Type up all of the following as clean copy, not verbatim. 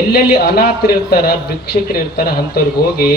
ಎಲ್ಲೆಲ್ಲಿ ಅನಾಥರು ಇರ್ತಾರ, ಭಿಕ್ಷುಕರು ಇರ್ತಾರ, ಅಂಥವ್ರಿಗೆ ಹೋಗಿ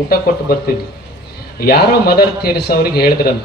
ಊಟ ಕೊಟ್ಟು ಬರ್ತಿದ್ವಿ. ಯಾರೋ ಮದರ್ ತೆರೇಸಾ ಅವ್ರಿಗೆ ಹೇಳಿದ್ರಂತ,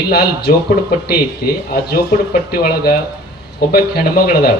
ಇಲ್ಲ ಅಲ್ಲಿ ಜೋಪಡು ಪಟ್ಟಿ ಐತಿ, ಆ ಜೋಪಡು ಪಟ್ಟಿ ಒಳಗ ಒಬ್ಬಕ್ಕೆ ಹೆಣ್ಮಗಳದಾಳ,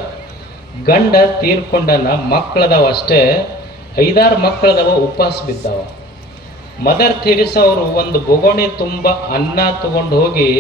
ಗಂಡ ತೀರ್ಕೊಂಡನ, ಮಕ್ಕಳದಾವ ಅಷ್ಟೇ, 5-6 ಮಕ್ಕಳದಾವ, ಉಪವಾಸ ಬಿದ್ದಾವ. ಮದರ್ ತೆರೇಸಾ ಅವರು ಒಂದು ಬೊಗೋಣಿ ತುಂಬ ಅನ್ನ ತಗೊಂಡು ಹೋಗಿ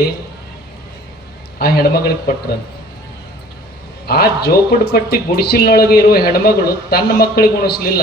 ಆ ಹೆಣ್ಮಗಳಿಗೆ ಕೊಟ್ರಂತ. ಆ ಜೋಪಡು ಪಟ್ಟಿ ಗುಡಿಸಿಲ್ನೊಳಗೆ ಇರುವ ಹೆಣ್ಮಗಳು ತನ್ನ ಮಕ್ಕಳಿಗೆ ಉಣಿಸ್ಲಿಲ್ಲ,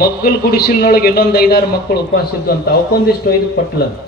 ಮಗ್ಗಲ್ ಗುಡಿಸಿಲ್ನೊಳಗೆ ಇನ್ನೊಂದು 5-6 ಮಕ್ಕಳು ಉಪವಾಸ ಇದ್ದು ಅಂತ ಅವಕ್ಕೊಂದಿಷ್ಟು ಒಯ್ದು ಕೊಟ್ಲಂತ.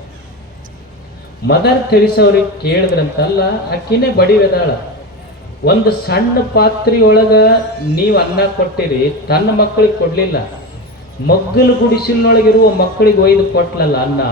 ಮದರ್ ತೆರೇಸಾ ಅವ್ರಿಗೆ ಕೇಳಿದ್ರಂತ, ಅಲ್ಲ ಅಕ್ಕಿನೇ ಬಡಿವೆದಾಳ, ಒಂದು ಸಣ್ಣ ಪಾತ್ರೆಯೊಳಗ ನೀವು ಅನ್ನ ಕೊಟ್ಟಿರಿ, ತನ್ನ ಮಕ್ಕಳಿಗೆ ಕೊಡ್ಲಿಲ್ಲ, ಮಗ್ಗಲು ಗುಡಿಸಿಲ್ನೊಳಗಿರುವ ಮಕ್ಕಳಿಗೆ ಒಯ್ದು ಕೊಟ್ಲಲ್ಲ ಅನ್ನ.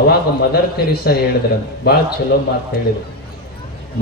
ಅವಾಗ ಮದರ್ ತೆರೇಸಾ ಹೇಳಿದ್ರಂತ, ಭಾಳ ಚಲೋ ಮಾತು ಹೇಳಿದ್ರು.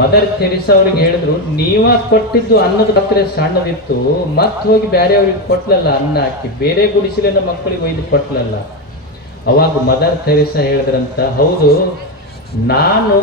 ಮದರ್ ತೆರೇಸಾ ಅವ್ರಿಗೆ ಹೇಳಿದ್ರು, ನೀವ ಕೊಟ್ಟಿದ್ದು ಅನ್ನದ ಪಾತ್ರೆ ಸಣ್ಣದಿತ್ತು, ಮತ್ತೆ ಹೋಗಿ ಬೇರೆ ಅವ್ರಿಗೆ ಕೊಟ್ಲಲ್ಲ ಅನ್ನ, ಹಾಕಿ ಬೇರೆ ಗುಡಿಸಿಲಿನ ಮಕ್ಕಳಿಗೆ ಒಯ್ದು ಕೊಟ್ಲಲ್ಲ. ಅವಾಗ ಮದರ್ ತೆರೇಸಾ ಹೇಳಿದ್ರಂತ, ಹೌದು, ನಾನು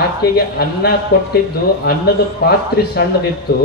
ಆಕೆಗೆ ಅನ್ನ ಕೊಟ್ಟಿದ್ದು ಅನ್ನದ ಪಾತ್ರೆ ಸಣ್ಣದಿತ್ತು,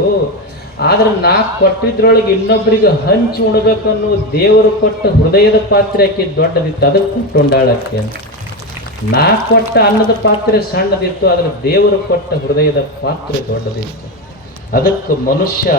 ಆದ್ರೆ ನಾ ಕೊಟ್ಟಿದ್ರೊಳಗೆ ಇನ್ನೊಬ್ಬರಿಗೆ ಹಂಚಿ ಉಣ್ಬೇಕನ್ನೋ ದೇವರು ಕೊಟ್ಟ ಹೃದಯದ ಪಾತ್ರೆ ಆಕೆ ದೊಡ್ಡದಿತ್ತು, ಅದಕ್ಕೆ ಕೊಟ್ಟೊಂಡಾಳಕ್ಕೆ. ನಾ ಕೊಟ್ಟ ಅನ್ನದ ಪಾತ್ರೆ ಸಣ್ಣದಿತ್ತು, ಆದ್ರೆ ದೇವರು ಕೊಟ್ಟ ಹೃದಯದ ಪಾತ್ರೆ ದೊಡ್ಡದಿತ್ತು. ಅದಕ್ಕೆ ಮನುಷ್ಯ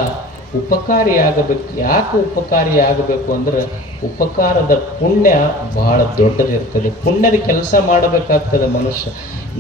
ಉಪಕಾರಿಯಾಗಬೇಕು. ಯಾಕೆ ಉಪಕಾರಿಯಾಗಬೇಕು ಅಂದ್ರೆ ಉಪಕಾರದ ಪುಣ್ಯ ಬಹಳ ದೊಡ್ಡದಿರ್ತದೆ. ಪುಣ್ಯದ ಕೆಲಸ ಮಾಡಬೇಕಾಗ್ತದೆ ಮನುಷ್ಯ.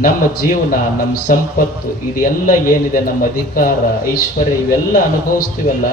ನಮ್ಮ ಜೀವನ, ನಮ್ಮ ಸಂಪತ್ತು, ಇದೆಲ್ಲ ಏನಿದೆ, ನಮ್ಮ ಅಧಿಕಾರ, ಐಶ್ವರ್ಯ, ಇವೆಲ್ಲ ಅನುಭವಿಸ್ತೀವಲ್ಲ,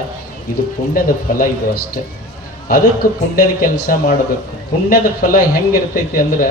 ಇದು ಪುಣ್ಯದ ಫಲ, ಇದು ಅಷ್ಟೆ. ಅದಕ್ಕೆ ಪುಣ್ಯದ ಕೆಲಸ ಮಾಡಬೇಕು. ಪುಣ್ಯದ ಫಲ ಹೆಂಗಿರ್ತೈತಿ ಅಂದ್ರೆ,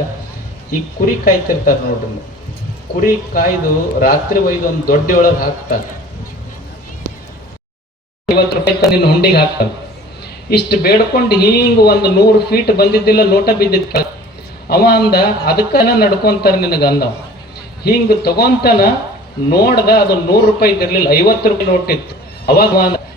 ಈ ಕುರಿ ಕಾಯ್ತಿರ್ತಾರೆ ನೋಡ್ರಿ, ಕುರಿ ಕಾಯ್ದು ರಾತ್ರಿ ಒಯ್ದು ಒಂದು ದೊಡ್ಡ ಒಳಗೆ ಹಾಕ್ತಾರೆ, 50 ರೂಪಾಯಿ ನಿನ್ನ ಹುಂಡಿಗೆ ಹಾಕ್ತಾನೆ. ಇಷ್ಟು ಬೇಡ್ಕೊಂಡು ಹಿಂಗ ಒಂದು 100 ಫೀಟ್ ಬಂದಿದ್ದಿಲ್ಲ, ನೋಟ ಬಿದ್ದಿದ್ದ. ಅವ ಅಂದ, ಅದಕ್ಕನ ನಡ್ಕೊಂತಾರ ನಿನಗೆ ಅಂದ. ಹಿಂಗ ತಗೊಂತಾನ, ನೋಡ್ದ ಅದು 100 ರೂಪಾಯಿ ಇರಲಿಲ್ಲ, 50 ರೂಪಾಯಿ ನೋಟಿತ್ತು. ಅವಾಗ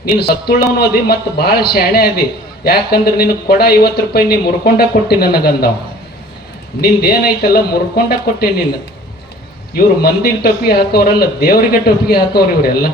ನೀನು ಸತ್ತುಳ್ಳವನು ಅದಿ, ಮತ್ತು ಭಾಳ ಶಾಣೆ ಅದಿ, ಯಾಕಂದ್ರೆ ನಿನಗೆ ಕೊಡ 50 ರೂಪಾಯಿ ನೀ ಮುರ್ಕೊಂಡ ಕೊಟ್ಟಿ ನನಗಂದವ. ನಿಂದೇನೈತಲ್ಲ ಮುರ್ಕೊಂಡ ಕೊಟ್ಟಿ ನೀನು. ಇವ್ರು ಮಂದಿಗೆ ಟೊಪ್ಪಿಗೆ ಹಾಕೋರಲ್ಲ, ದೇವರಿಗೆ ಟೊಪ್ಪಿಗೆ ಹಾಕೋರು ಇವರೆಲ್ಲ.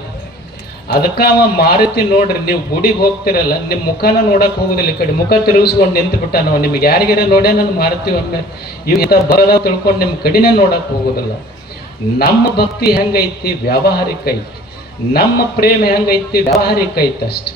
ಅದಕ್ಕೆ ಅವ ಮಾರುತಿ ನೋಡ್ರಿ, ನೀವು ಗುಡಿಗೆ ಹೋಗ್ತಿರಲ್ಲ, ನಿಮ್ಮ ಮುಖನ ನೋಡಕ್ ಹೋಗುದಿಲ್ಲ, ಈ ಕಡೆ ಮುಖ ತಿರುಗಿಸ್ಕೊಂಡು ನಿಂತು ಬಿಟ್ಟ. ನಾವು ನಿಮ್ಗೆ ಯಾರಿಗಾರ ನೋಡೇ ನಾನು ಮಾರುತಿ ಒಮ್ಮೆ ಇವ ಬರದ ತಿಳ್ಕೊಂಡು ನಿಮ್ಮ ಕಡೆನೇ ನೋಡಕ್ ಹೋಗುದಿಲ್ಲ. ನಮ್ಮ ಭಕ್ತಿ ಹೆಂಗೈತಿ, ವ್ಯಾವಹಾರಿಕ ಐತಿ. ನಮ್ಮ ಪ್ರೇಮ ಹೆಂಗೈತಿ, ವ್ಯಾವಹಾರಿಕ ಐತಿ ಅಷ್ಟೆ.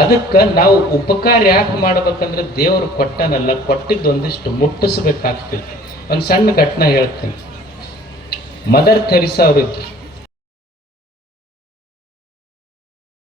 ಅದಕ್ಕೆ ನಾವು ಉಪಕಾರ ಯಾಕೆ ಮಾಡ್ಬೇಕಂದ್ರೆ, ದೇವರು ಕೊಟ್ಟನಲ್ಲ, ಕೊಟ್ಟಿದ್ದೊಂದಿಷ್ಟು ಮುಟ್ಟಿಸ್ಬೇಕಾಗ್ತೈತಿ. ಒಂದು ಸಣ್ಣ ಘಟನೆ ಹೇಳ್ತೀನಿ. ಮದರ್ ತೆರೇಸಾ ಅವರಿದ್ರು.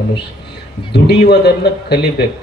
ಮನುಷ್ಯ ದುಡಿಯುವುದನ್ನು ಕಲಿಬೇಕು.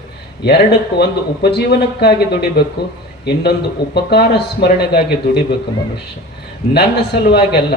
ಎರಡಕ್ಕೂ, ಒಂದು ಉಪಜೀವನಕ್ಕಾಗಿ ದುಡಿಬೇಕು, ಇನ್ನೊಂದು ಉಪಕಾರ ಸ್ಮರಣೆಗಾಗಿ ದುಡಿಬೇಕು. ಮನುಷ್ಯ ನನ್ನ ಸಲುವಾಗಿ ಅಲ್ಲ,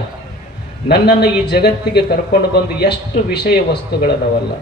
ನನ್ನನ್ನು ಈ ಜಗತ್ತಿಗೆ ಕರ್ಕೊಂಡು ಬಂದು ಎಷ್ಟು ವಿಷಯ ವಸ್ತುಗಳದವಲ್ಲ.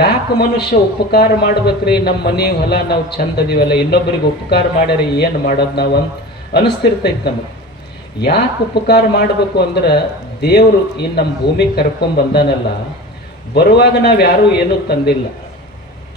ಯಾಕೆ ಮನುಷ್ಯ ಉಪಕಾರ ಮಾಡ್ಬೇಕ್ರಿ? ನಮ್ಮ ಮನೆ ಹೊಲ ನಾವು ಚಂದದಿವಲ್ಲ, ಇನ್ನೊಬ್ಬರಿಗೆ ಉಪಕಾರ ಮಾಡ್ಯಾರ ಏನು ಮಾಡೋದು ನಾವು ಅಂತ ಅನಿಸ್ತಿರ್ತೈತೆ ನಮಗೆ. ಯಾಕೆ ಉಪಕಾರ ಮಾಡಬೇಕು ಅಂದ್ರೆ, ದೇವರು ಈ ನಮ್ಮ ಭೂಮಿಗೆ ಕರ್ಕೊಂಡು ಬಂದಾನಲ್ಲ, ಬರುವಾಗ ನಾವು ಯಾರೂ ಏನೂ ತಂದಿಲ್ಲ,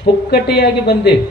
ಪುಕ್ಕಟೆಯಾಗಿ ಬಂದೇವಿ.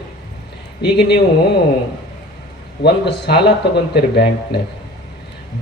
ಈಗ ನೀವು ಒಂದು ಸಾಲ ತಗೊಂತೀರಿ ಬ್ಯಾಂಕ್ನಾಗ,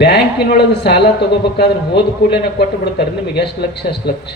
ಬ್ಯಾಂಕಿನೊಳಗೆ ಸಾಲ ತಗೋಬೇಕಾದ್ರೆ ಹೋದ ಕೂಡಲೇ ಕೊಟ್ಟು ಬಿಡ್ತಾರೆ, ನಿಮಗೆ ಎಷ್ಟು ಲಕ್ಷ ಅಷ್ಟು ಲಕ್ಷ.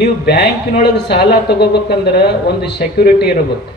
ನೀವು ಬ್ಯಾಂಕಿನೊಳಗೆ ಸಾಲ ತಗೋಬೇಕಂದ್ರೆ ಒಂದು ಸೆಕ್ಯೂರಿಟಿ ಇರಬೇಕು,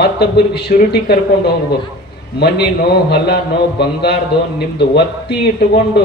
ಮತ್ತೊಬ್ಬರಿಗೆ ಶ್ಯೂರಿಟಿ ಕರ್ಕೊಂಡು ಹೋಗ್ಬೇಕು. ಮಣ್ಣಿನೋ ಹೊಲನೋ ಬಂಗಾರದೋ ನಿಮ್ಮದು ಒತ್ತಿ ಇಟ್ಕೊಂಡು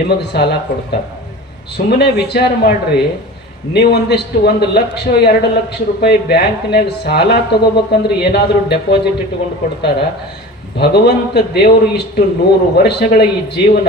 ನಿಮಗೆ ಸಾಲ ಕೊಡ್ತಾರೆ. ಸುಮ್ಮನೆ ವಿಚಾರ ಮಾಡ್ರಿ, ನೀವು ಒಂದಿಷ್ಟು 1 ಲಕ್ಷ 2 ಲಕ್ಷ ರೂಪಾಯಿ ಬ್ಯಾಂಕ್ನಾಗ ಸಾಲ ತಗೋಬೇಕಂದ್ರೆ ಏನಾದರೂ ಡೆಪಾಸಿಟ್ ಇಟ್ಕೊಂಡು ಕೊಡ್ತಾರ. ಭಗವಂತ ದೇವರು ಇಷ್ಟು 100 ವರ್ಷಗಳ ಈ ಜೀವನ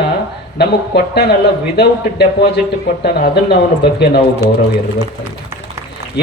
ನಮಗೆ ಕೊಟ್ಟಾನಲ್ಲ, ವಿದೌಟ್ ಡೆಪಾಸಿಟ್ ಕೊಟ್ಟಾನ. ಅದನ್ನು ಅವನ ಬಗ್ಗೆ ನಾವು ಗೌರವ ಇರಬೇಕಲ್ಲ.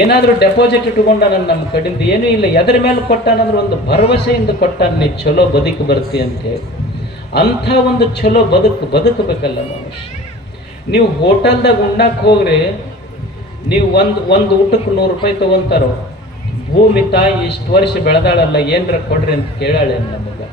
ಏನಾದರೂ ಡೆಪಾಸಿಟ್ ಇಟ್ಕೊಂಡ ನಮ್ಮ ಕಡೆಯಿಂದ ಏನೂ ಇಲ್ಲ, ಎದ್ರ ಮೇಲೆ ಕೊಟ್ಟಾನಂದ್ರೆ ಒಂದು ಭರವಸೆಯಿಂದ ಕೊಟ್ಟಾನ, ನೀ ಚಲೋ ಬದುಕು ಬರ್ತಿ ಅಂತೇಳಿ. ಅಂಥ ಒಂದು ಚಲೋ ಬದುಕಬೇಕಲ್ಲ ಮನುಷ್ಯ. ನೀವು ಹೋಟೆಲ್ದಾಗ ಉಣ್ಣಕ್ಕೆ ಹೋಗ್ರಿ, ನೀವು ಒಂದು ಊಟಕ್ಕೆ 100 ರೂಪಾಯಿ ತೊಗೊತಾರೋ. ಭೂಮಿ ತಾಯಿ ಇಷ್ಟು ವರ್ಷ ಬೆಳೆದಾಳಲ್ಲ, ಏನರ ಕೊಡ್ರಿ ಅಂತ ಕೇಳಾಳೆ ನಮಗೆ.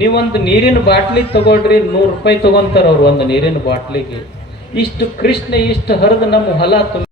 ನೀವೊಂದು ನೀರಿನ ಬಾಟ್ಲಿ ತಗೊಳ್ರಿ, 100 ರೂಪಾಯಿ ತೊಗೊತಾರ ಅವ್ರು ಒಂದು ನೀರಿನ ಬಾಟ್ಲಿಗೆ. ಇಷ್ಟು ಕೃಷ್ಣ ಇಷ್ಟು ಹರಿದು ನಮ್ಮ ಹೊಲ ತುಂಬ